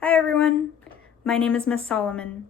Hi everyone, my name is Miss Solomon.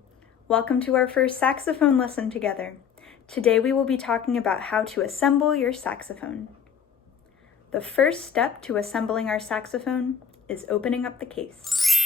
Welcome to our first saxophone lesson together. Today we will be talking about how to assemble your saxophone. The first step to assembling our saxophone is opening up the case.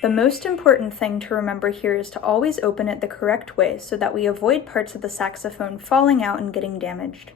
The most important thing to remember here is to always open it the correct way so that we avoid parts of the saxophone falling out and getting damaged.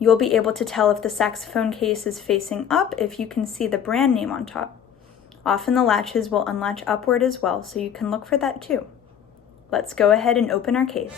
You'll be able to tell if the saxophone case is facing up if you can see the brand name on top. Often the latches will unlatch upward as well, so you can look for that too. Let's go ahead and open our case.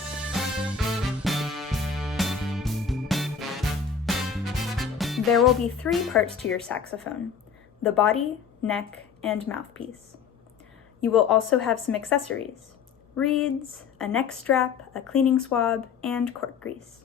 There will be 3 parts to your saxophone: the body, neck, and mouthpiece. You will also have some accessories: reeds, a neck strap, a cleaning swab, and cork grease.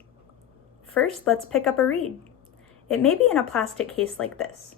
First, let's pick up a reed. It may be in a plastic case like this.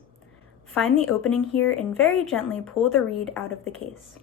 Find the opening here and very gently pull the reed out of the case.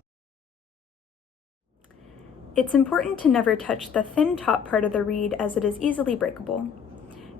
It's important to never touch the thin top part of the reed as it is easily breakable.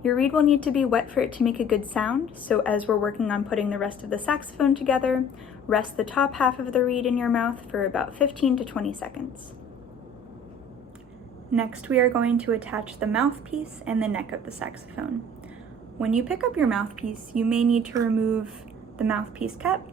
Your reed will need to be wet for it to make a good sound, so as we're working on putting the rest of the saxophone together, rest the top half of the reed in your mouth for about 15 to 20 seconds. Next, we are going to attach the mouthpiece and the neck of the saxophone. When you pick up your mouthpiece, you may need to remove the mouthpiece cap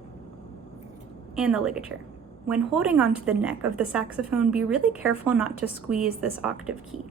and the ligature. When holding onto the neck of the saxophone, be really careful not to squeeze this octave key.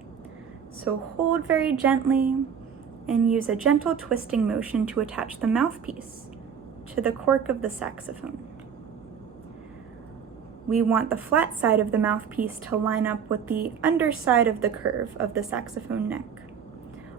So hold very gently and use a gentle twisting motion to attach the mouthpiece to the cork of the saxophone. We want the flat side of the mouthpiece to line up with the underside of the curve of the saxophone neck.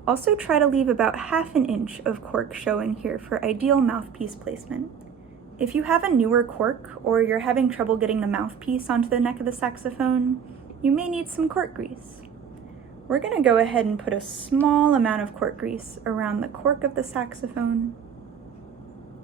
Also try to leave about ½ inch of cork showing here for ideal mouthpiece placement. If you have a newer cork or you're having trouble getting the mouthpiece onto the neck of the saxophone, you may need some cork grease. We're going to go ahead and put a small amount of cork grease around the cork of the saxophone,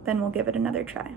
then we'll give it another try.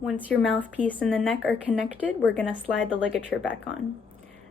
Once your mouthpiece and the neck are connected, we're going to slide the ligature back on.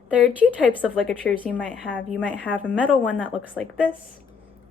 There are 2 types of ligatures you might have. You might have a metal one that looks like this.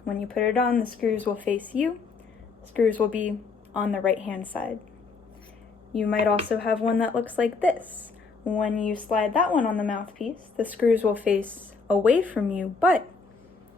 When you put it on, the screws will face you. The screws will be on the right-hand side. You might also have one that looks like this. When you slide that one on the mouthpiece, the screws will face away from you, but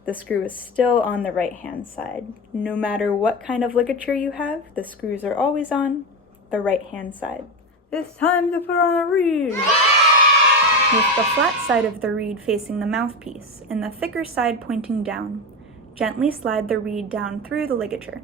the screw is still on the right-hand side. No matter what kind of ligature you have, the screws are always on the right-hand side. It's time to put on a reed! With the flat side of the reed facing the mouthpiece and the thicker side pointing down, gently slide the reed down through the ligature.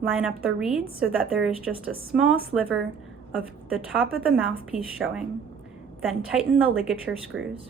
Line up the reed so that there is just a small sliver of the top of the mouthpiece showing. Then tighten the ligature screws.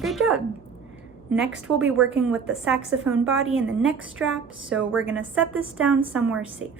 Good job! Next, we'll be working with the saxophone body and the neck strap, so we're going to set this down somewhere safe.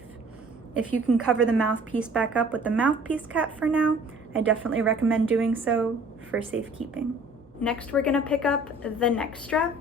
If you can cover the mouthpiece back up with the mouthpiece cap for now, I definitely recommend doing so for safekeeping. Next, we're going to pick up the neck strap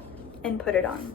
and put it on.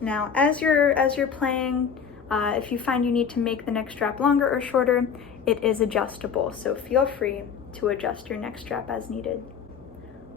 Now, as you're playing, if you find you need to make the neck strap longer or shorter, it is adjustable, so feel free to adjust your neck strap as needed.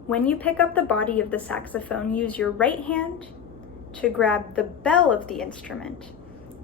When you pick up the body of the saxophone, use your right hand to grab the bell of the instrument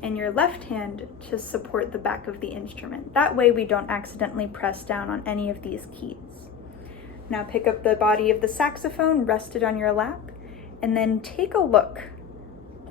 and your left hand to support the back of the instrument. That way we don't accidentally press down on any of these keys. Now pick up the body of the saxophone, rest it on your lap, and then take a look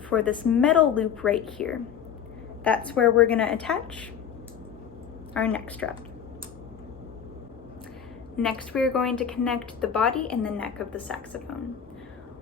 for this metal loop right here. That's where we're going to attach our neck strap. Next, we are going to connect the body and the neck of the saxophone.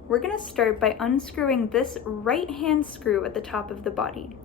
We're going to start by unscrewing this right-hand screw at the top of the body.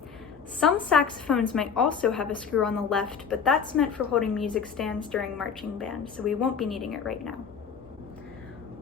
Some saxophones might also have a screw on the left, but that's meant for holding music stands during marching band, so we won't be needing it right now.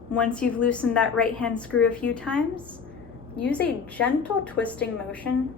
Once you've loosened that right-hand screw a few times, use a gentle twisting motion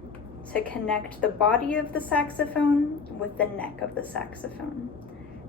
to connect the body of the saxophone with the neck of the saxophone.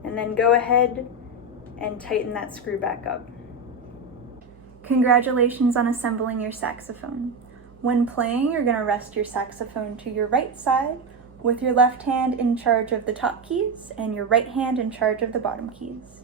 And then go ahead and tighten that screw back up. Congratulations on assembling your saxophone. When playing, you're going to rest your saxophone to your right side with your left hand in charge of the top keys and your right hand in charge of the bottom keys.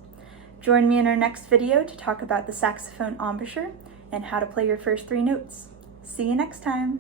Join me in our next video to talk about the saxophone embouchure and how to play your first 3 notes. See you next time!